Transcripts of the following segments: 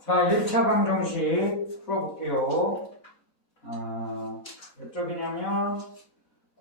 자, 1차 방정식 풀어볼게요. 몇 쪽이냐면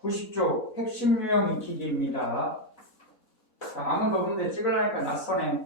90쪽 핵심 유형 익히기입니다. 자, 아무도 없는데 찍으려니까 낯서네.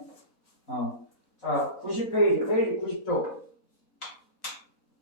자, 90페이지, 페이지 90쪽.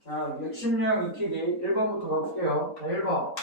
자, 핵심 유형 익히기 1번부터 가볼게요. 자, 1번.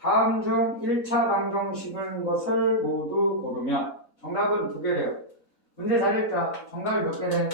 다음 중 1차 방정식인 것을 모두 고르면 정답은 2개래요. 문제 잘 읽자. 정답이 몇 개래?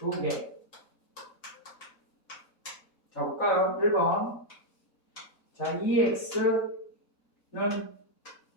2개. 자, 볼까요? 1번. 자, 2x는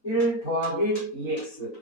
1 더하기 2x.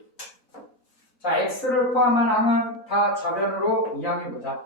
자, x를 포함한 항은 다 좌변으로 이항해보자.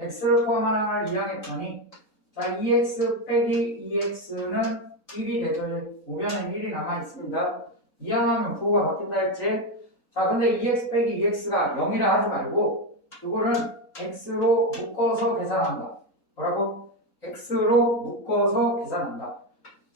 x를 포함한 항을 이항했더니, 자, 2x 빼기 2x는 1이 되죠. 우변에 1이 남아있습니다. 이항하면 부호가 바뀐다 했지? 자, 근데 2x 빼기 2x가 0이라 하지 말고, 이거는 x로 묶어서 계산한다. 뭐라고? x로 묶어서 계산한다.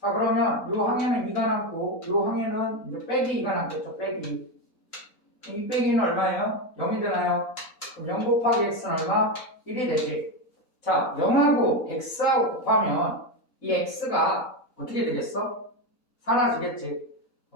자, 그러면 이 항에는 2가 남고 이 항에는 이제 빼기 2가 남겠죠. 빼기 2 빼기는 얼마예요? 0이 되나요? 그럼 0 곱하기 x는 얼마? 1이 되지. 자, 0하고 x하고 곱하면 이 x가 어떻게 되겠어? 사라지겠지.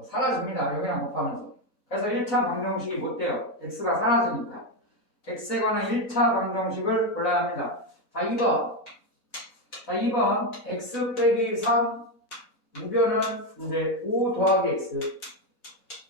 사라집니다. 여기랑 곱하면서. 그래서 1차 방정식이 못 돼요. x가 사라지니까. x에 관한 1차 방정식을 골라야 합니다. 자, 2번. 자, 2번. x 빼기 3 우변은 이제 5 더하기 x.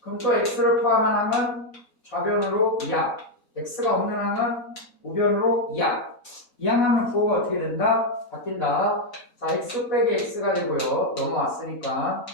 그럼 또 x를 포함한 항은 좌변으로 2항. x가 없는 항은 우변으로 2항. 2항하면 부호가 어떻게 된다? 바뀐다. 자, x 빼기 x가 되고요. 넘어왔으니까.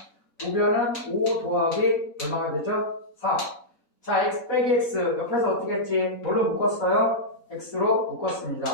우변은 5 더하기 얼마가 되죠? 4. 자, x 빼기 x 옆에서 어떻게 했지? 뭘로 묶었어요? x로 묶었습니다.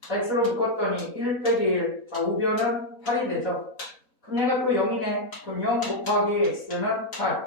자, x로 묶었더니 1 빼기 1. 자, 우변은 8이 되죠. 그럼 얘가 또 0이네. 그럼 0 곱하기 x는 8.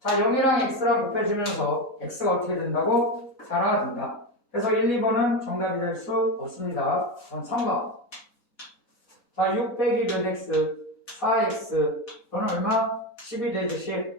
자, 0이랑 x랑 곱해지면서 x가 어떻게 된다고? 사라진다. 그래서 1, 2번은 정답이 될 수 없습니다. 그럼 3번. 자, 6 빼기 몇 x? 4x. 그건 얼마? 10이 되죠. 10.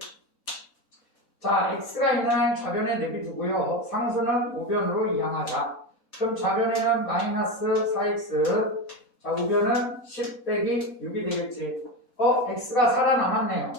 자, x가 있는 좌변에 내비두고요. 상수는 우변으로 이항하자. 그럼 좌변에는 마이너스 4x. 자, 우변은 10 빼기 6이 되겠지. x가 살아남았네요.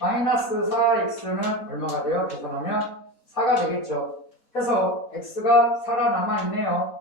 마이너스 4x는 얼마가 돼요? 계산하면 4가 되겠죠. 해서 x가 살아남아 있네요.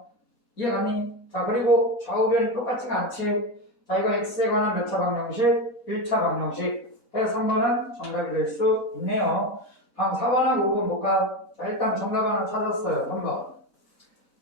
이해가니? 자, 그리고 좌우변이 똑같지가 않지. 자, 이거 x에 관한 몇 차 방정식? 1차 방정식. 해서 3번은 정답이 될 수 있네요. 다음 4번하고 5번 볼까? 자, 일단 정답 하나 찾았어요. 3번.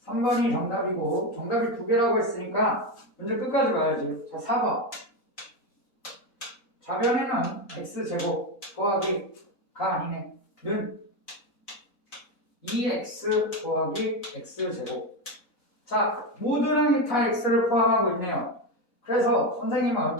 3번이 정답이고 정답이 2개라고 했으니까 문제 끝까지 봐야지. 자, 4번. 좌변에는 x제곱 더하기가 아니네. 는 2x 더하기 x제곱. 자, 모든 항이 다 x를 포함하고 있네요. 그래서 선생님은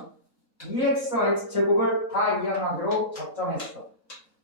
2x와 x제곱을 다 이항하기로 작정했어.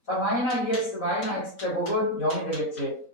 자, 마이너스 2x 마이너스 x제곱은 0이 되겠지.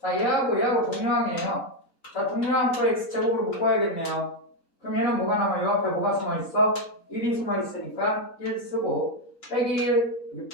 자, 얘하고 동료항이에요. 자, 동료항 또 x제곱으로 묶어야겠네요. 그럼 얘는 뭐가 남아? 요 앞에 뭐가 숨어있어? 1이 숨어있으니까 1 쓰고 빼기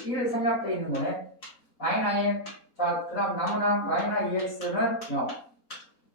1 생략되어 있는 거네. 마이너스 1. 자, 그 다음 남은 항 마이너스 2x는 0.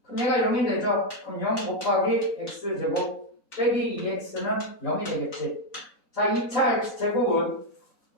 그럼 얘가 0이 되죠? 그럼 0 곱하기 x제곱 빼기 2x는 0이 되겠지. 자, 2차 x제곱은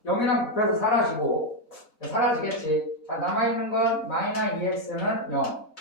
0이랑 곱해서 사라지겠지. 자, 남아있는 건 마이너스 2x는 0.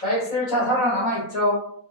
자, x 1차 살아남아있죠?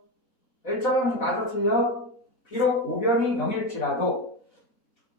1차 방식 맞아 틀려? 비록 우변이 0일지라도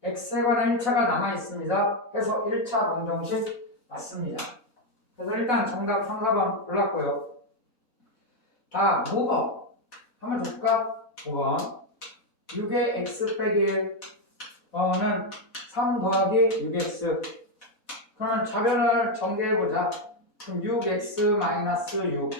x에 관한 1차가 남아있습니다. 해서 1차 방정식 맞습니다. 그래서 일단 정답 3, 4번 골랐고요. 다음 5번 한번 볼까? 5번 6의 x 빼기 1는 3 더하기 6x. 그러면 좌변을 전개해보자. 그럼 6x 마이너스 6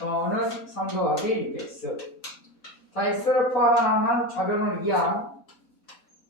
는 3 더하기 6x. 자, x를 포함한 항은 좌변으로 2항,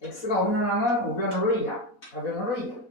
x가 없는 항은 우변으로 2항, 좌변으로 2항.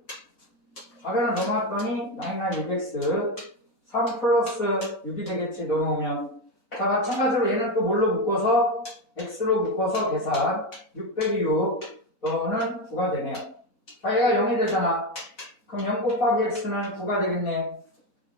좌변을 넘어왔더니 마이너스 6x 3 플러스 6이 되겠지. 넘어오면. 자, 마찬가지로 얘는 또 뭘로 묶어서? x로 묶어서 계산. 6 빼기 6 너는 9가 되네요. 자, 얘가 0이 되잖아. 그럼 0 곱하기 x는 9가 되겠네.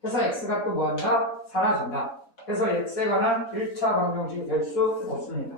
그래서 x가 또 뭐한다? 사라진다. 그래서 x에 관한 1차 방정식이 될 수 없습니다.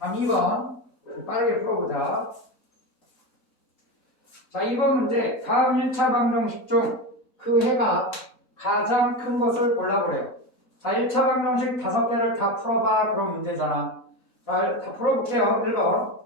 다음 2번 빠르게 풀어보자. 자, 2번 문제. 다음 1차 방정식 중 그 해가 가장 큰 것을 골라보래요. 자, 1차 방정식 5개를 다 풀어봐. 그런 문제잖아. 자, 다 풀어볼게요. 1번.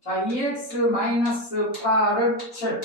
자, 2x-8은 7.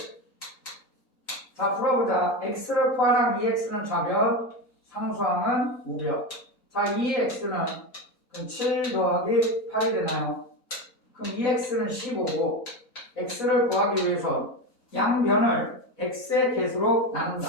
자, 풀어보자. x를 포함한 2x는 좌변, 상수항은 우변. 자, 2x는 그럼 7 더하기 8이 되나요? 그럼 2x는 15고 x를 구하기 위해서 양변을 x의 개수로 나눈다.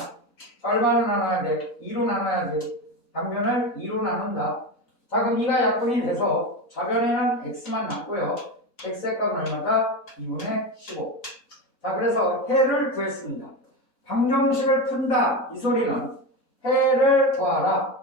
얼마로 나눠야 돼? 2로 나눠야지. 양변을 2로 나눈다. 자, 그럼 2가 약분이 돼서 좌변에는 x만 남고요. x의 값은 얼마다? 2분의 15. 자, 그래서 해를 구했습니다. 방정식을 푼다. 이 소리는 해를 구하라.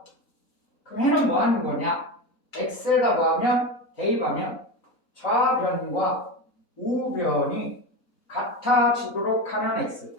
그럼 해는 뭐 하는 거냐? x에다 뭐하면? 대입하면 좌변과 우변이 같아지도록 하는 x.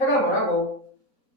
해가 뭐라고?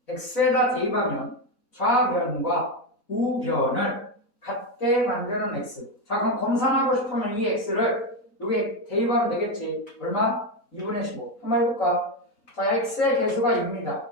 x에다 대입하면 좌변과 우변을 같게 만드는 x. 자, 그럼 검산하고 싶으면 이 x를 여기에 대입하면 되겠지. 얼마? 2분의 15. 한번 해볼까? 자, x의 개수가 2입니다.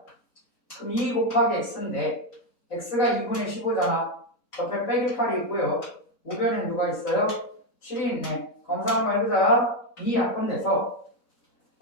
그럼 2 곱하기 x인데 x가 2분의 15잖아. 옆에 빼기 8이 있고요. 우변에 누가 있어요? 7이 있네. 검사 한번 해보자. 2 약분돼서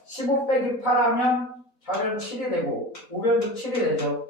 15 빼기 8 하면 좌변 7이 되고 우변도 7이 되죠.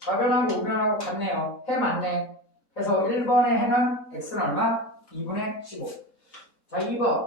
좌변하고 우변하고 같네요. 해 맞네. 그래서 1번의 해는 x는 얼마? 2분의 15. 자, 2번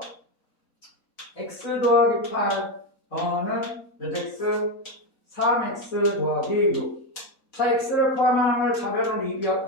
x 더하기 8는 몇 x? 3x 더하기 6. 자, x를 포함한 항을 좌변으로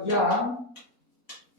이항,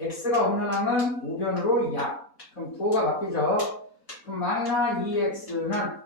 x가 없는 항은 우변으로 이항. 그럼 부호가 바뀌죠. 그럼 마이너스 2x는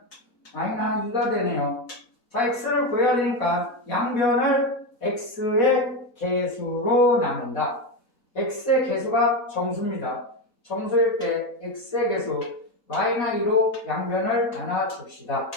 마이너스 2가 되네요. 자, x를 구해야 되니까 양변을 x의 개수로 나눈다. x의 개수가 정수입니다. 정수일 때 x의 개수 마이너스 2로 양변을 나눠줍시다.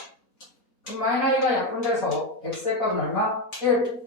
그럼 마이너스 2가 약분돼서 x의 값은 얼마? 1.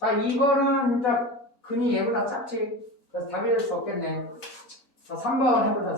자, 이거는 진짜 근이 얘보다 작지. 그래서 답이 될 수 없겠네. 자, 3번 해보자.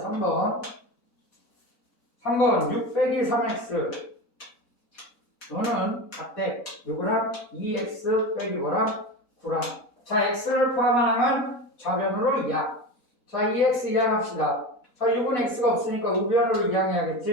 3번 6 빼기 3x 너는 같대. 누구랑? 2x 빼기 뭐랑? 9랑. 자, x를 포함한 항은 좌변으로 이항. 자, 2x 이항합시다. 자, 6은 x가 없으니까 우변으로 이항해야겠지.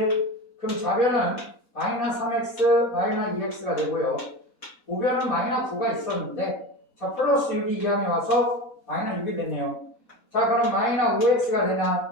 그럼 좌변은 마이너스 3x 마이너스 2x가 되고요. 우변은 마이너스 9가 있었는데 자, 플러스 6이 이항에 와서 마이너스 6이 됐네요. 자, 그럼 마이너스 5x가 되나?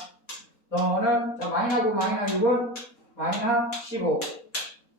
너는 자, 마이너스 9 마이너스 6은 마이너스 15.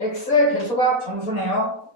x의 개수가 정수네요.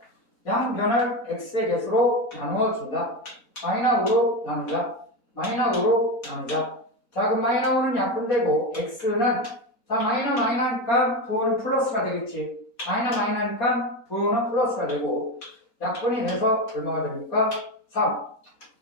양변을 x의 개수로 나누어 준다. 마이너스 5로 나누자. 마이너스 5로 나누자. 자, 그럼 마이너스 5는 약분되고 x는 자, 마이너스니까 부호는 플러스가 되겠지. 마이너스니까 부호는 플러스가 되고 약분이 돼서 얼마가 됩니까? 3.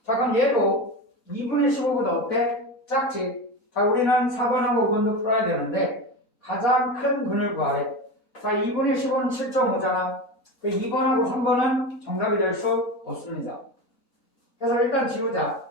자, 그럼 얘도 2분의 15보다 어때? 작지. 자, 우리는 4번하고 5번도 풀어야 되는데 가장 큰 근을 구하래. 자, 2분의 15는 7.5잖아. 2번하고 3번은 정답이 될 수 없습니다. 그래서 일단 지우자.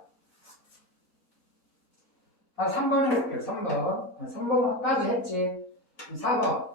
3번 해볼게요. 3번까지 했지. 4번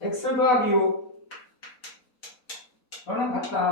x 더하기 6 너는 같다.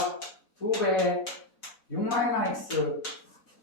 2배 6-x.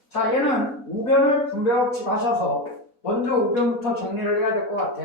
자, 얘는 우변을 분배법칙 하셔서 먼저 우변부터 정리를 해야 될 것 같아.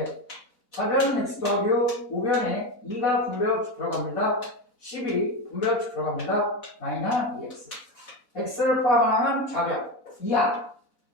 좌변은 x 더하기 6, 우변에 2가 분배법칙 들어갑니다. 12 분배법칙 들어갑니다. 마이너스 2x. x를 포함하면 좌변 2야.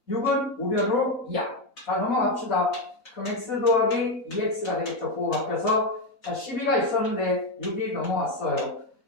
6은 우변으로 2야. 자, 넘어갑시다. 그럼 x 더하기 2x가 되겠죠. 부호 바뀌어서 자, 12가 있었는데 6이 넘어왔어요.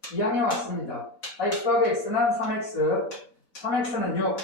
2항에 왔습니다. 자, x 더하기 x는 3x, 3x는 6.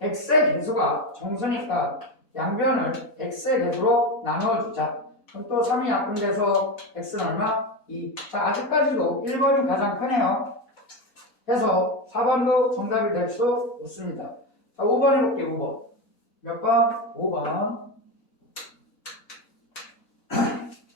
x의 개수가 정수니까 양변을 x의 개수로 나누어주자. 그럼 또 3이 약분돼서 x는 얼마? 2. 자, 아직까지도 1번이 가장 크네요. 그래서 4번도 정답이 될 수 없습니다. 자, 5번 해볼게요. 5번. 몇 번? 5번.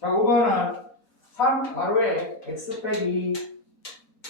자, 5번은 3 가로에 x 빼기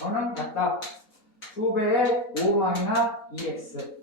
너는 같다. 2배의 5-2x.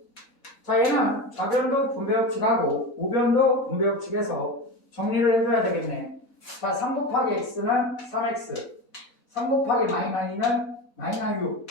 자, 얘는 좌변도 분배법칙하고 우변도 분배법칙에서 정리를 해줘야 되겠네. 자, 3 곱하기 x는 3x, 3 곱하기 마이너스 2는 -6.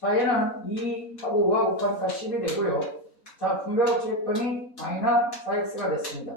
자, 얘는 2하고 5하고 곱하니까 10이 되고요. 자, 분배법칙 했더니 마이너스 4x가 됐습니다.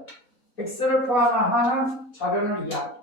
x를 포함한 항은 좌변으로 2항,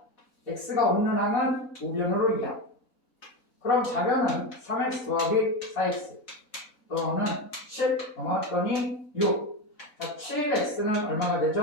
x가 없는 항은 우변으로 2항. 그럼 좌변은 3x 더하기 4x 또는 10 넘어갔더니 6. 자, 7x는 얼마가 되죠?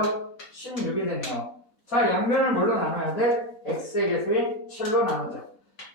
16이 되네요. 자, 양변을 뭘로 나눠야 돼? x의 개수인 7로 나누자.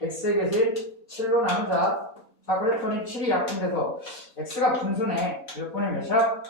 x의 개수인 7로 나누자. 자, 그랬더니 7이 약분돼서 x가 분수네. 6분의 몇이야?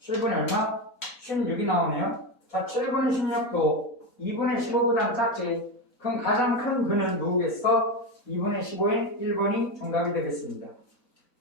7분의 얼마? 16이 나오네요. 자, 7분의 16도 2분의 15보다는 작지. 그럼 가장 큰 근은 누구겠어? 2분의 15인 1번이 정답이 되겠습니다.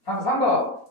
다음 3번.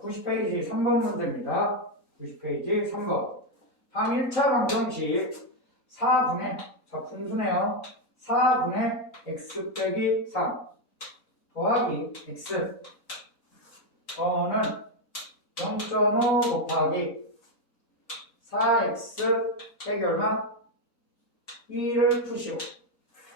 90페이지 3번 문제입니다. 90페이지 3번. 다음 1차 방정식 4분의, 자, 분수네요. 4분의 x 빼기 3 더하기 x 어는 0.5 곱하기 4x 빼기 얼마? 2를 푸시오.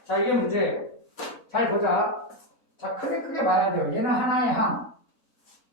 자, 이게 문제예요. 잘 보자. 자, 크게 봐야 돼요. 얘는 하나의 항,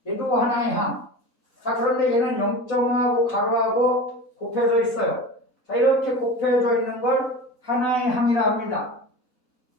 얘도 하나의 항. 자, 그런데 얘는 0.5하고 가로하고 곱해져 있어요. 자, 이렇게 곱해져 있는 걸 하나의 항이라 합니다.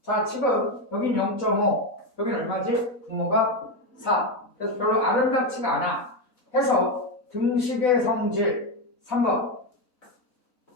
자, 지금 여긴 0.5, 여긴 얼마지? 분모가 4. 그래서 별로 아름답지가 않아. 해서 등식의 성질 3번.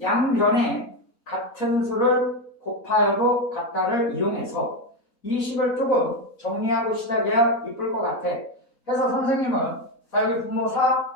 양변에 같은 수를 곱하여도 같다를 이용해서 이 식을 조금 정리하고 시작해야 이쁠 것 같아. 해서 선생님은 자, 여기 분모 4,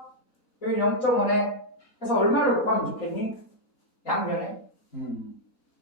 여기 0.5네. 해서 얼마를 곱하면 좋겠니? 양변에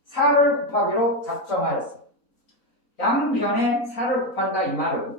4를 곱하기로 작정하였어. 양변에 4를 곱한다 이 말은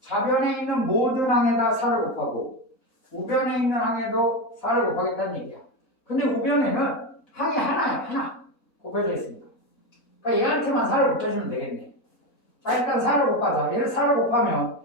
좌변에 있는 모든 항에다 4를 곱하고 우변에 있는 항에도 4를 곱하겠다는 얘기야. 근데 우변에는 항이 하나야. 하나 곱해져 있으니까. 그러니까 얘한테만 4를 곱해주면 되겠네. 자, 일단 4를 곱하자. 얘를 4를 곱하면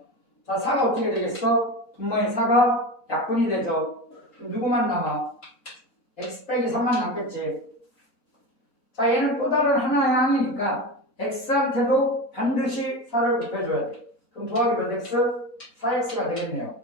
자, 4가 어떻게 되겠어? 분모의 4가 약분이 되죠. 누구만 남아? x 빼기 3만 남겠지. 자, 얘는 또 다른 하나의 항이니까 x한테도 반드시 4를 곱해줘야 돼. 그럼 더하기 몇 x? 4x가 되겠네요.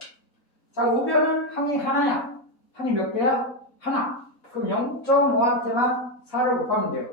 자, 우변은 항이 하나야. 항이 몇 개야? 하나. 그럼 0.5한테만 4를 곱하면 돼요.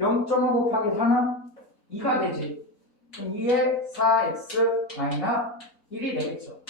0.5 곱하기 4는 2가 되지. 그럼 2에 4x 마이너스 1이 되겠죠.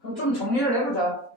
그럼 좀 정리를 해보자.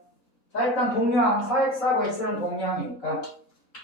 자, 일단 동류항 4x하고 x는 동류항이니까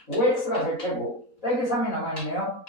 5x가 될 테고 빼기 3이 남아있네요.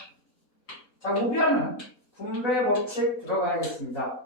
자, 우변은 분배 법칙 들어가야겠습니다.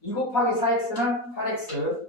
2 곱하기 4x는 8x,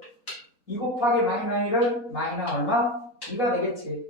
2 곱하기 마이너스 1은 마이너스 얼마? 2가 되겠지.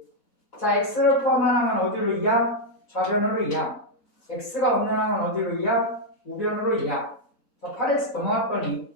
자, x를 포함한 항은 어디로 이항? 좌변으로 이항. x가 없는 항은 어디로 이항? 우변으로 이항. 자, 8x 넘어갔더니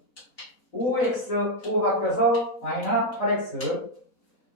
5x 5 바뀌어서 마이너스 8x.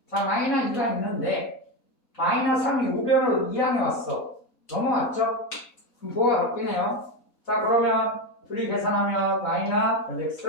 자, 마이너스 2가 있는데 마이너스 3이 우변으로 이항에 왔어. 넘어갔죠? 그럼 뭐가 바뀌네요? 자, 그러면 둘이 계산하면 마이너스 x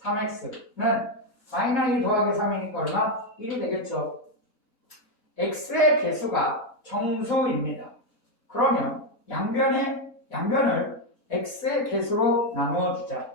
3x는 마이너스 2 더하기 3이니까 얼마? 1이 되겠죠. x의 개수가 정수입니다. 그러면 양변을 x의 개수로 나누어 주자.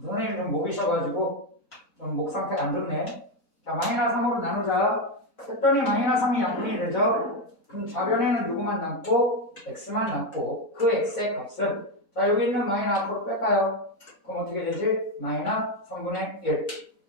선생님 좀 목이 쉬어가지고 좀 목 상태가 안 좋네. 자, 마이너스 3으로 나누자. 했더니 마이너스 3이 약분이 되죠. 그럼 좌변에는 누구만 남고 x만 남고 그 x의 값은 자, 여기 있는 마이너스 앞으로 뺄까요? 그럼 어떻게 되지? 마이너스 3분의 1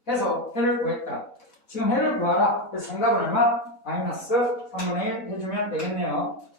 해서 해를 구했다. 지금 해를 구하라. 그래서 정답은 얼마? 마이너스 3분의 1 해주면 되겠네요.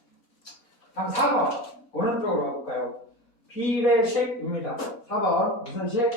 다음 4번 오른쪽으로 가볼까요? 비례식입니다. 4번 무슨 식?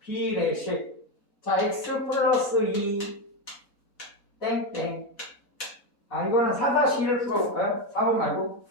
비례식. 자, x 플러스 2 땡땡. 아, 이거는 4-1을 풀어볼까요? 4번 말고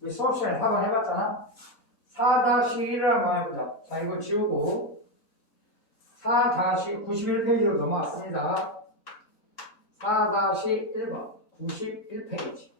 우리 수업 시간에 4번 해봤잖아. 4-1을 한번 해보자. 자, 이거 지우고 4-91페이지로 넘어왔습니다. 4-1번 91페이지.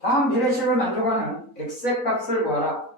다음 비례식을 만족하는 x의 값을 구하라.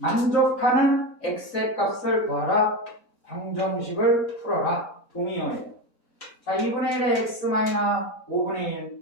만족하는 x의 값을 구하라. 방정식을 풀어라. 동의어예요. 자, 2분의 1의 x 마이너스 5분의 1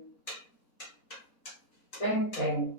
땡땡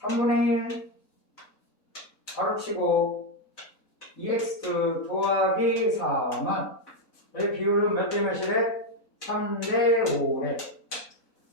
3분의 1 바로치고 2x 더하기 3은 이 비율은 몇 대 몇이래? 3대 5래.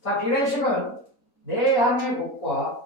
자, 비례식은 내항의 곱과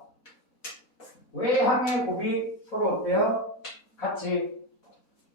외항의 곱이 서로 어때요? 같지.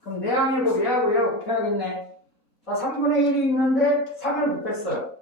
그럼 내항의 곱 얘하고 얘하고 곱해야겠네. 자, 3분의 1이 있는데 3을 곱했어요.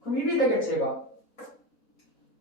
그럼 1이 되겠지 얘가.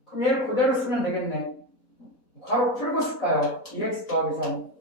그럼 얘를 그대로 쓰면 되겠네. 괄호 풀고 쓸까요? 2x 더하기 3.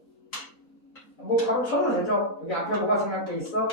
뭐 괄호 쳐도 되죠. 여기 앞에 뭐가 생략돼 있어?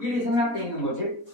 1이 생략돼 있는 거지.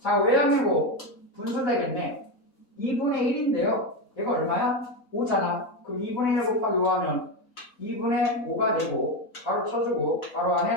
자, 외항의 곱 분수 되겠네. 2분의 1인데요. 얘가 얼마야? 5잖아. 그럼 2분의 1 곱하기 5 하면 2분의 5가 되고 바로 쳐주고 바로 안에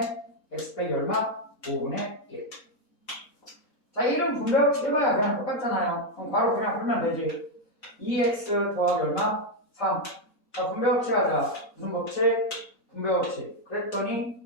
x 빼기 얼마? 5분의 1. 자, 이름 분배법 해봐야 그냥 똑같잖아요. 그럼 바로 그냥 풀면 되지. 2x 더하기 얼마? 3. 자, 분배법칙 하자. 무슨 법칙? 분배법칙. 그랬더니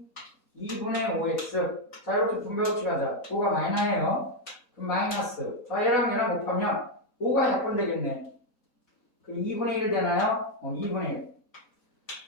2분의 5x. 자, 이렇게 분배법칙 하자. 5가 마이너예요. 그럼 마이너스. 자, 얘랑 얘랑 곱하면 5가 약분 되겠네. 그럼 2분의 1 되나요? 2분의 1.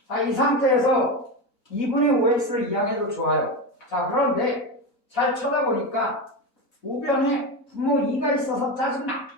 자, 이 상태에서 2분의 5x를 이항해도 좋아요. 자, 그런데 잘 쳐다보니까 우변에 분모 2가 있어서 짜증나.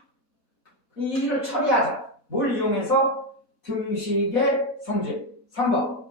이 2를 처리하자. 뭘 이용해서? 등식의 성질. 3번.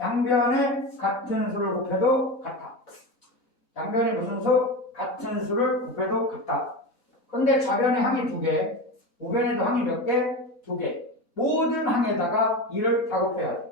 양변에 같은 수를 곱해도 같다. 양변에 무슨 수? 같은 수를 곱해도 같다. 근데 좌변에 항이 2개, 우변에도 항이 몇 개? 2개. 모든 항에다가 2를 다 곱해야 돼.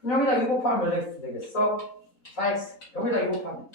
그럼 여기다 2 곱하면 몇 x 되겠어? 4x. 여기다 2 곱하면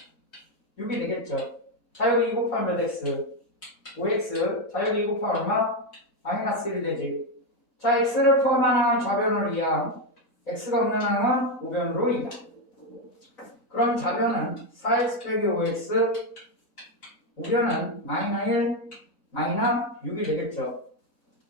6이 되겠죠. 자, 여기 2 곱하면 몇 x? 5x. 자, 여기 2 곱하면 얼마? 마이너스 1이 되지. 자, x를 포함한 항은 좌변으로 이항, x가 없는 항은 우변으로 이항. 그럼 좌변은 4x 빼기 5x, 우변은 마이너스 1, 마이너스 6이 되겠죠.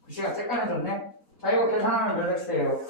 글씨가 쬐깐해졌네. 자, 이거 계산하면 몇 x예요?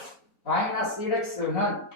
마이너스 1x는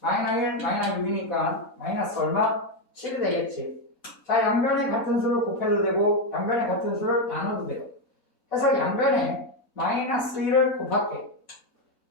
마이너스 1, 마이너스 6이니까 마이너스 얼마? 7이 되겠지. 자, 양변에 같은 수를 곱해도 되고 양변에 같은 수를 나눠도 돼요. 그래서 양변에 마이너스 1을 곱할게.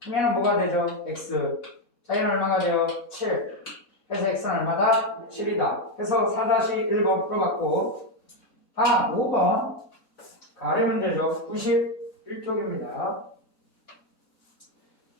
그러면 뭐가 되죠? x. 자, 얘는 얼마가 돼요? 7. 그래서 x는 얼마다? 7이다. 그래서 4-1번 풀어봤고, 다음 5번 가래 문제죠. 91쪽입니다.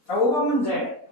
자, 5번 문제.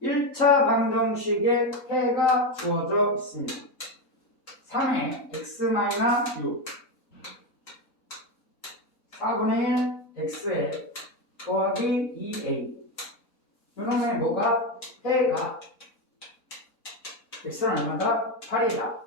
1차 방정식에 해가 주어져 있습니다. 3의 x-6 4분의 1 x에 더하기 2a. 이놈의 뭐가? 해가 x는 얼마다? 8이다.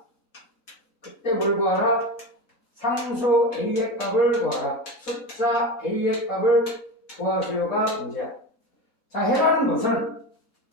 그때 뭘 구하라? 상수 a의 값을 구하라. 숫자 a의 값을 구하세요가 문제야. 자, 해라는 것은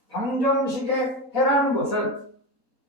방정식의 해라는 것은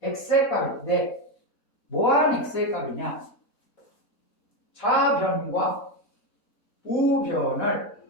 x의 값인데 뭐한 x의 값이냐? 좌변과 우변을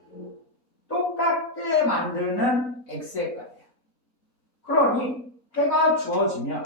똑같게 만드는 x의 값이야. 그러니 해가 주어지면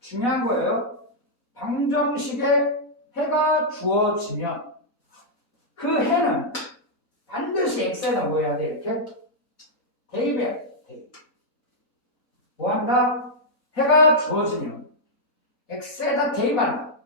중요한 거예요. 방정식에 해가 주어지면 그 해는 반드시 x에다 뭐 해야 돼? 이렇게 대입해야 돼. 대입. 뭐 한다? 해가 주어지면 x에다 대입한다.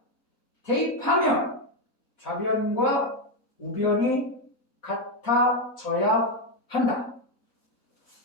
대입하면 좌변과 우변이 같아져야 한다.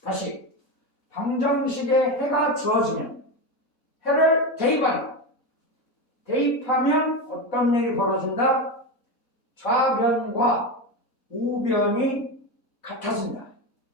다시 방정식에 해가 주어지면 해를 대입한다. 대입하면 어떤 일이 벌어진다? 좌변과 우변이 같아진다.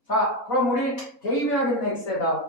자, 그럼 우리 대입해야겠네. x에다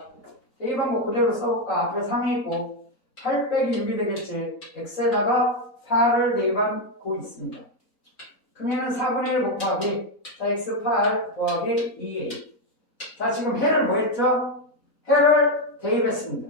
대입한 거 그대로 써볼까? 앞에 3이 있고 8 빼기 6이 되겠지. x에다가 8을 대입하고 있습니다. 그러면 4분의 1 곱하기 자, x8 더하기 2a. 자, 지금 해를 뭐 했죠? 해를 대입했습니다.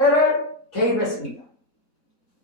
해를 대입했습니다.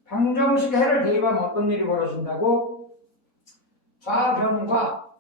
방정식에 해를 대입하면 어떤 일이 벌어진다고? 좌변과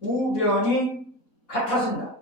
우변이 같아진다.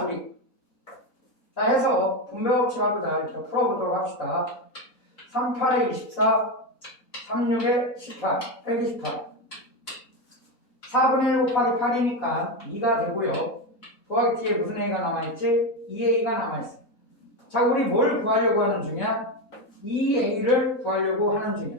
해라 둘이. 자 해서 분배 법칙하고 다 이렇게 풀어보도록 합시다. 3, 8에 24, 3, 6에 18, 128. 4분의 1 곱하기 8이니까 2가 되고요. 더하기 뒤에 무슨 a가 남아있지? 2a가 남아있어요. 자, 우리 뭘 구하려고 하는 중이야? 2a를 구하려고 하는 중이야.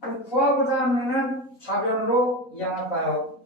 그럼 구하고자 하는 애는 좌변으로 이항할까요?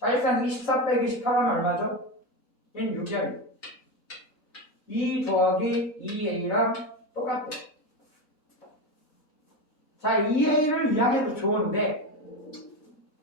자, 일단 24 빼기 18 하면 얼마죠? 얘는 6이야. 2 더하기 2a랑 똑같아. 자, 2a를 이항해도 좋은데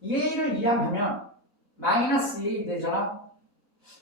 2a를 이항하면 마이너스 2a 되잖아.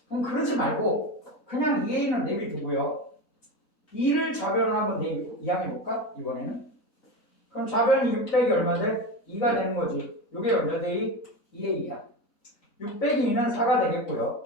그럼 그러지 말고 그냥 2a는 내비두고요. 2를 좌변으로 한번 이항해볼까? 이번에는. 그럼 좌변이 6 빼기 얼마 돼? 2가 되는 거지. 이게 몇 a? 2a야. 6 빼기 2는 4가 되겠고요.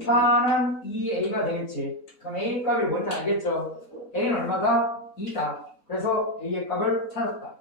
4는 2a가 되겠지. 그럼 a 값이 뭔지 알겠죠? a는 얼마다? 2다. 그래서 a의 값을 찾았다.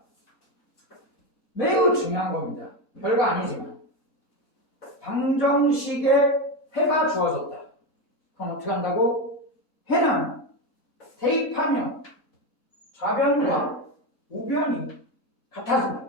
매우 중요한 겁니다. 별거 아니지만 방정식에 해가 주어졌다. 그럼 어떻게 한다고? 해는 대입하면 좌변과 우변이 같아진다.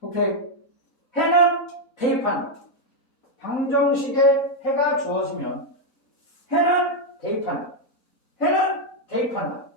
오케이. 해는 대입한다. 방정식에 해가 주어지면 해는 대입한다. 해는 대입한다.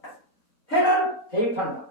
해는 대입한다.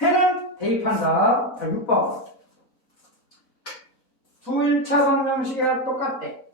해는 대입한다. 자, 6번. 두 1차 방정식이 똑같대.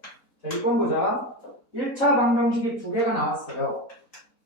자, 6번 보자. 1차 방정식이 두 개가 나왔어요.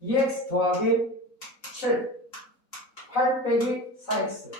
2x 더하기 7, 8 빼기 4x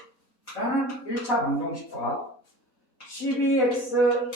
라는 1차 방정식과 12x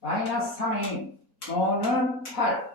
마이너스 3a 너는 8.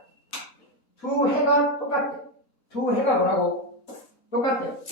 두 해가 똑같대. 두 해가 뭐라고? 똑같대.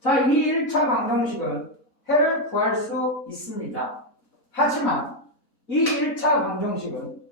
자, 이 1차 방정식은 해를 구할 수 있습니다. 하지만 이 1차 방정식은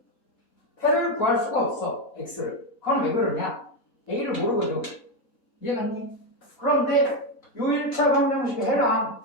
해를 구할 수가 없어. x를. 그럼 왜 그러냐? a를 모르거든. 이해갔니? 그런데 이 1차 방정식의 해랑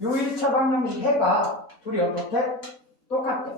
이 1차 방정식 해가 둘이 어떻게? 똑같대.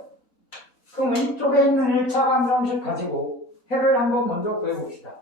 그럼 왼쪽에 있는 1차 방정식 가지고 해를 한번 먼저 구해봅시다.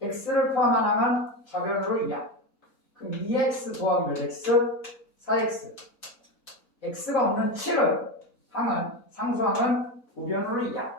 x를 포함한 좌변으로 2야. 그럼 2x 더하기 몇 x? 4x. x가 없는 7을 항은 상수항은 우변으로 2야.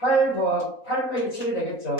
8 빼기 7이 되겠죠.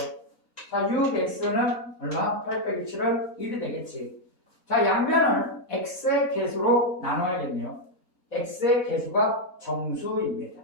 자, 6x는 얼마? 8 빼기 7은 1이 되겠지. 자, 양변을 x의 개수로 나눠야겠네요. x의 개수가 정수입니다.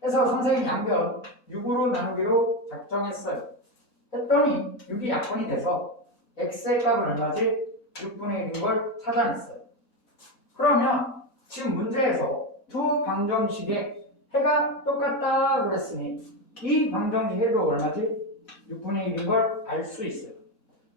그래서 선생님 양변 6으로 나누기로 작정했어요. 했더니 6이 약분이 돼서 x의 값은 얼마지? 6분의 1인 걸 찾아냈어요. 그러면 지금 문제에서 두 방정식의 해가 똑같다 그랬으니 이 방정식 해도 얼마지? 6분의 1인 걸 알 수 있어요.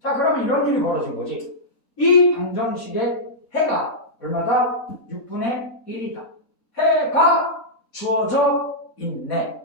자, 그러면 이런 일이 벌어진 거지. 이 방정식의 해가 얼마다? 6분의 1이다. 해가 주어져 있네.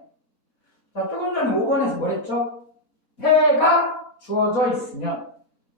자, 조금 전에 5번에서 뭘 했죠? 해가 주어져 있으면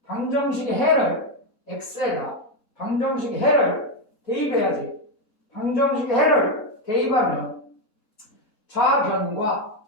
방정식의 해를 x에다 방정식의 해를 대입해야지. 방정식의 해를 대입하면 좌변과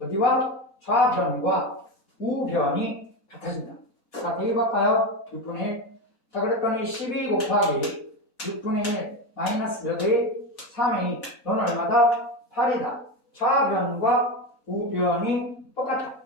어디와? 좌변과 우변이 같아진다. 자, 대입할까요? 6분의 1. 자, 그랬더니 12 곱하기 6분의 1 마이너스 몇 에? 3에 너는 얼마다? 8이다. 좌변과 우변이 똑같다.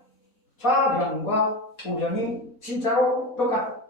좌변과 우변이 진짜로 똑같다.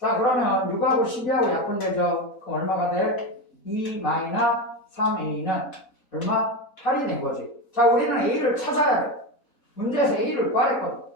자, 그러면 6하고 12하고 약분되죠. 그럼 얼마가 돼? 2 마이너스 3a는 얼마? 8이 된 거지. 자, 우리는 a를 찾아야 돼. 문제에서 a를 구하랬거든.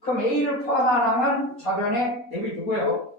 그럼 a를 포함한 항은 좌변에 내비두고요.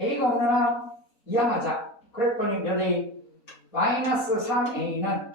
a가 없는 항 이항하자. 그랬더니 몇 a? 마이너스 3a는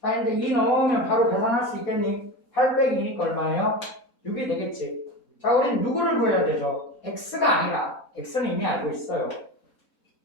자, 근데 2 넣으면 바로 계산할 수 있겠니? 8 빼기 2니까 얼마예요? 6이 되겠지. 자, 우리는 누구를 구해야 되죠? x가 아니라 x는 이미 알고 있어요.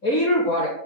a를 구하래.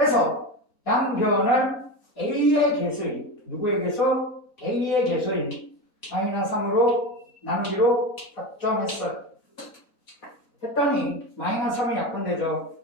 해서 양변을 a의 개수인 누구의 개수? a의 개수인 마이너스 3으로 나누기로 작정했어요. 했더니 마이너스 3이 약분되죠.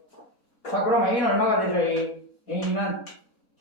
자, 그럼 a는 얼마가 되죠? a는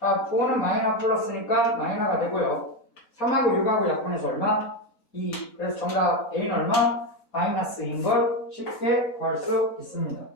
자, 9는 마이너 플러스니까 마이너가 되고요. 3하고 6하고 약분해서 얼마? 2. 그래서 정답 A는 얼마? 마이너스인 걸 쉽게 구할 수 있습니다.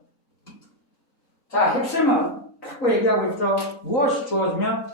자, 핵심은 자꾸 얘기하고 있죠. 무엇이 주어지면?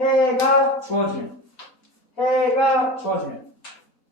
해가 주어지면. 해가 주어지면.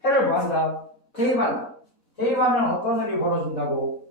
해를 뭐한다? 대입한다. 대입하면 어떤 일이 벌어진다고?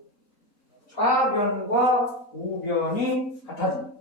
좌변과 우변이 같아진다.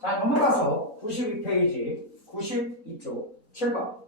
자, 넘어가서 92페이지 92쪽 7번.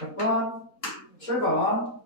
몇 번? 7번.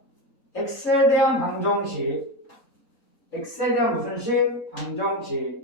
x에 대한 방정식. x에 대한 무슨 식? 방정식.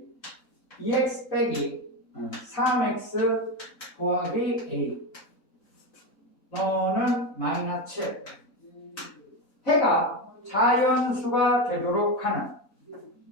2x 빼기 3x 더하기 a. 너는 마이너스 7. 해가 자연수가 되도록 하는.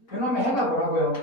그놈의 해가 뭐라고요?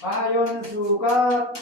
자연수가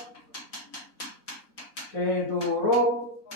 되도록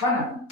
하는.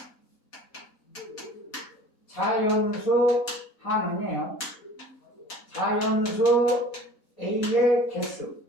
자연수 하는이에요. 자연수 A의 개수.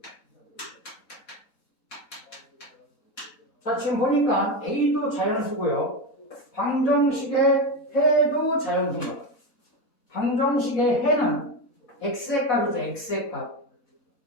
자, 지금 보니까 A도 자연수고요. 방정식의 해도 자연수입니다. 방정식의 해는 x의 값이죠. x의 값.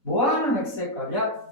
뭐하는 x의 값이야?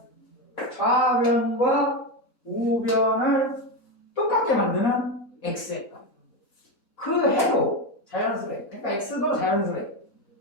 좌변과 우변을 똑같게 만드는 x의 값. 그 해도 자연수래. 그러니까 x도 자연수래.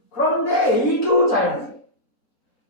그런데 a도 자연수래.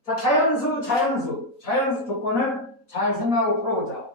자, 자연수 조건을 잘 생각하고 풀어보자.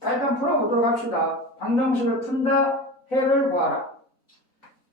자, 일단 풀어보도록 합시다. 방정식을 푼다, 해를 구하라.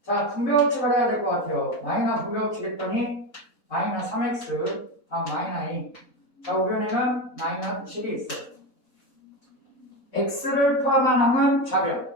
자, 분배법칙을 해야 될 것 같아요. 마이너 분배법칙 했더니 마이너 3x 다음 마이너 2. 자, 우변에는 마이너 7이 있어요. x를 포함한 항은 좌변,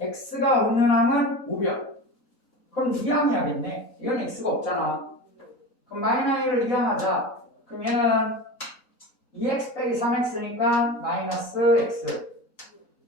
x가 없는 항은 우변. 그럼 이항해야겠네. 이건 x가 없잖아. 그럼 마이너 1을 이항하자. 그럼 얘는 2x 빼기 3x니까 마이너스 x.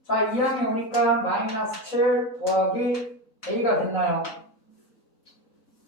자, 이항에 오니까 마이너스 7 더하기 a가 됐나요?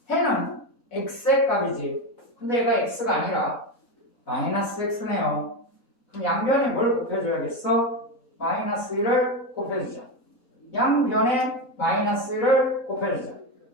해는 x의 값이지. 근데 얘가 x가 아니라 마이너스 x네요. 그럼 양변에 뭘 곱해줘야겠어? 마이너스 1을 곱해주자. 양변에 마이너스 1을 곱해주자.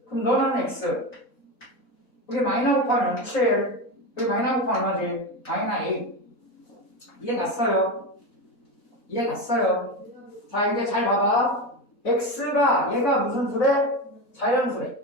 그럼 너는 x. 우리 마이너 곱하면 7. 우리 마이너 곱하면 얼마지? 마이너 8. 이해 갔어요? 이해 갔어요? 자, 이제 잘 봐봐. x가 얘가 무슨 수래? 자연수래.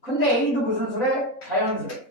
근데 a도 무슨 수래? 자연수래.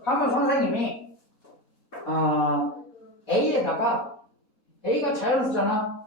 그러면 선생님이 a에다가 a가 자연수잖아.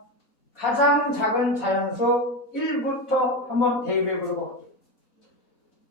가장 작은 자연수 1부터 한번 대입해 보려고 할게요.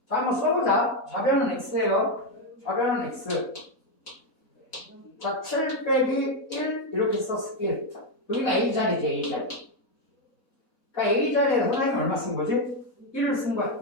자, 한번 써보자. 좌변은 x예요. 좌변은 x. 자, 7 빼기 1 이렇게 썼어. 1. 여기가 a자리지, a자리. 그러니까 a자리에 선생님이 얼마 쓴 거지? 1을 쓴 거야.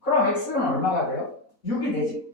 그럼 x는 얼마가 돼요? 6이 되지.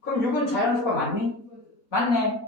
그럼 6은 자연수가 맞니? 맞네.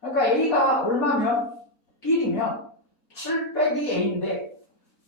그러니까 a가 얼마면? 1이면 7 빼기 a인데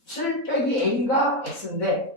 7 빼기 a가 x인데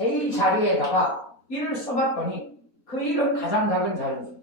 a 자리에다가 1을 써봤더니 그 1은 가장 작은 자연수.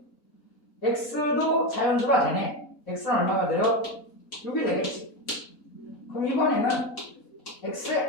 x도 자연수가 되네. x는 얼마가 돼요? 6이 되겠지. 그럼 이번에는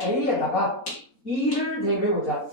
a에다가 2를 대입해보자.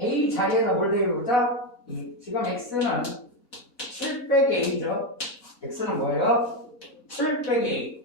a 자리에다 뭘 대입해보자? 2. 지금 x는 7 빼기 a죠. x는 뭐예요? 7 빼기 a.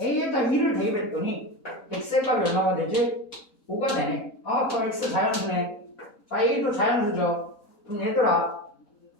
a에다 2를 대입했더니 x의 값이 얼마가 되지? 5가 되네. 아, 그 x 자연수네. 자, a도 자연수죠. 그럼 얘들아,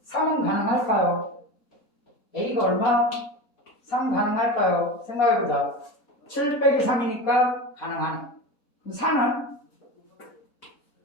3은 가능할까요? a가 얼마? 3 가능할까요? 생각해보자. 7 빼기 3이니까 가능하네. 그럼 4는?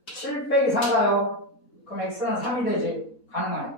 7 빼기 4가요. 그럼 x는 3이 되지. 가능하네.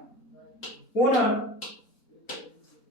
5는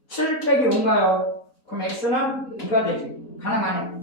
7 빼기 5인가요? 그럼 x는 2가 되지. 가능하네.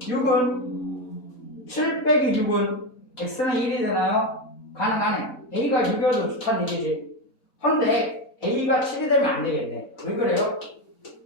6은 7 빼기 6은 x는 1이 되나요? 가능하네. a가 6이어도 좋다는 얘기지. 근데 a가 7이 되면 안 되겠네. 왜 그래요?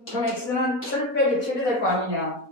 그럼 x는 7 빼기 7이 될 거 아니냐.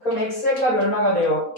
그럼 x의 값이 얼마가 돼요?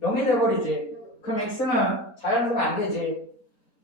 0이 돼버리지. 그럼 x는 자연수가 안 되지.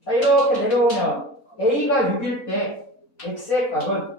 자, 이렇게 내려오면 a가 6일 때 x의 값은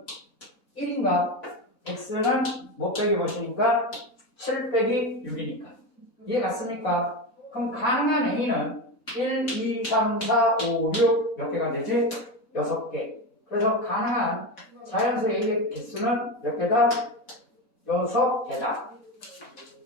1인가? x는 못 빼기 보시니까 7 빼기 6이니까. 이해 갔습니까? 그럼 가능한 a는 1, 2, 3, 4, 5, 6 몇 개가 되지? 6개. 그래서 가능한 자연수 a의 개수는 몇 개다? 6개다.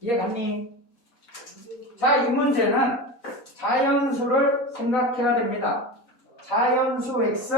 이해 갔니? 자, 이 문제는 자연수를 생각해야 됩니다. 자연수 x,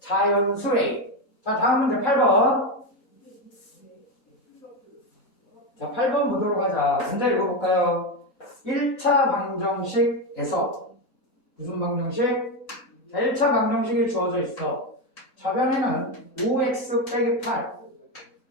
자연수 a. 자, 다음 문제 8번. 자, 8번 보도록 하자. 문제 읽어볼까요? 1차 방정식에서 무슨 방정식? 자, 1차 방정식이 주어져 있어. 좌변에는 5x 빼기 8.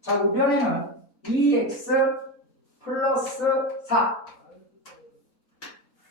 자, 우변에는 2x 플러스 4.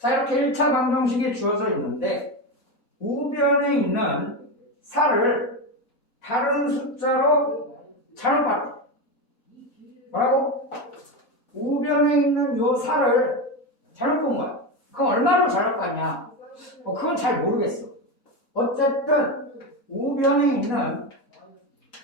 자, 이렇게 1차 방정식이 주어져 있는데 우변에 있는 4를 다른 숫자로 잘못 봤대. 뭐라고? 우변에 있는 요 4를 잘못 본 거야. 그럼 얼마로 잘못 봤냐? 그건 잘 모르겠어. 어쨌든 우변에 있는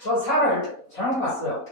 저 4를 잘못 봤어요.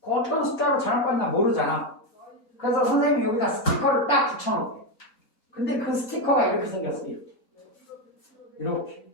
그 어떤 숫자로 잘못 봤나 모르잖아. 그래서 선생님이 여기다 스티커를 딱 붙여놓을게. 근데 그 스티커가 이렇게 생겼어. 이렇게.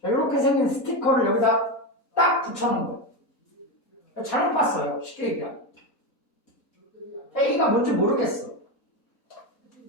자, 이렇게 생긴 스티커를 여기다 딱 붙여놓은 거야. 잘못 봤어요. 쉽게 얘기하면. A가 뭔지 모르겠어.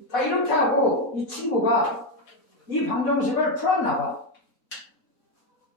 자, 이렇게 하고 이 친구가 이 방정식을 풀었나 봐.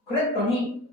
그랬더니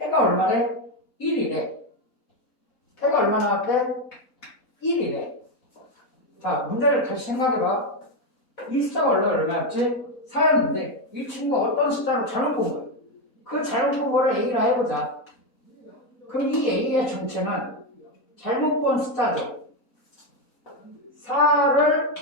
해가 얼마래? 1이래. 해가 얼마 나왔대? 1이래. 자, 문제를 다시 생각해봐. 이 숫자가 원래 얼마였지? 4였는데 이 친구가 어떤 숫자로 잘못 본 거야. 그 잘못 본 거를 A라 해보자. 그럼 이 A의 정체는 잘못 본 숫자죠. 4를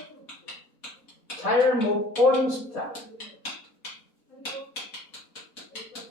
잘못 본 숫자.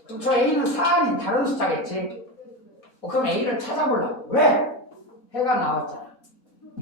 그럼 저 A는 4 아닌 다른 숫자겠지. 그럼 A를 찾아보려고. 왜? 해가 나왔잖아.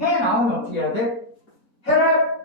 해 나오면 어떻게 해야 돼? 해를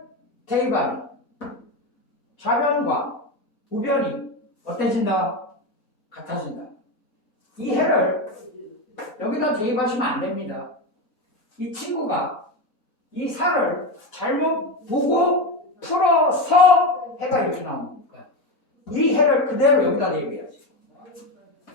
대입하면 좌변과 우변이 어때진다? 같아진다. 이 해를 여기다 대입하시면 안 됩니다. 이 친구가 이 4를 잘못 보고 풀어서 해가 이렇게 나오는 거야. 이 해를 그대로 여기다 대입해야지.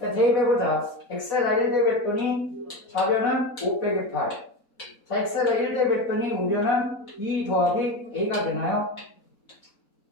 대입해보자. x에다 1 대입했더니 좌변은 5 빼기 8. 자, x에다 1 대입했더니 우변은 2 더하기 a가 되나요?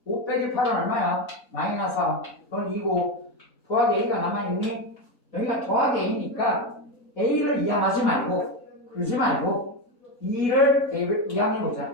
5 빼기 8은 얼마야? 마이너스 3. 그건 2고 더하기 a가 남아있니? 여기가 더하기 a니까 a를 이항하지 말고 그러지 말고 2를 이항해보자.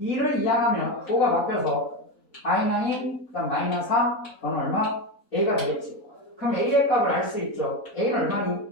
2를 이항하면 5가 바뀌어서 마이너스 2, 그 다음 마이너스 3, 그건 얼마? a가 되겠지. 그럼 a의 값을 알 수 있죠. a는 얼마니?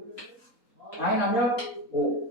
마이너스 5.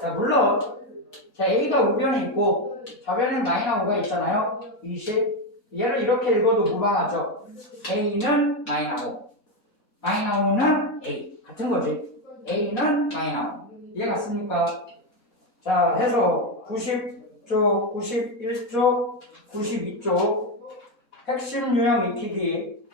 자, 물론 자, a가 우변에 있고 좌변에 마이너스 5가 있잖아요. 20. 얘를 이렇게 읽어도 무방하죠. a는 마이너스 5. 마이너스 5는 a. 같은 거지. a는 마이너스 5. 이해 갔습니까? 자, 해서 90쪽, 91쪽, 92쪽 핵심 유형 익히기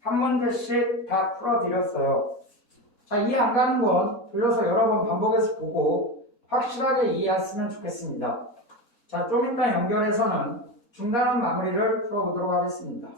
한 문제씩 다 풀어드렸어요. 자, 이해 안 가는 건 돌려서 여러 번 반복해서 보고 확실하게 이해했으면 좋겠습니다. 자, 좀 이따 연결해서는 중단원 마무리를 풀어보도록 하겠습니다.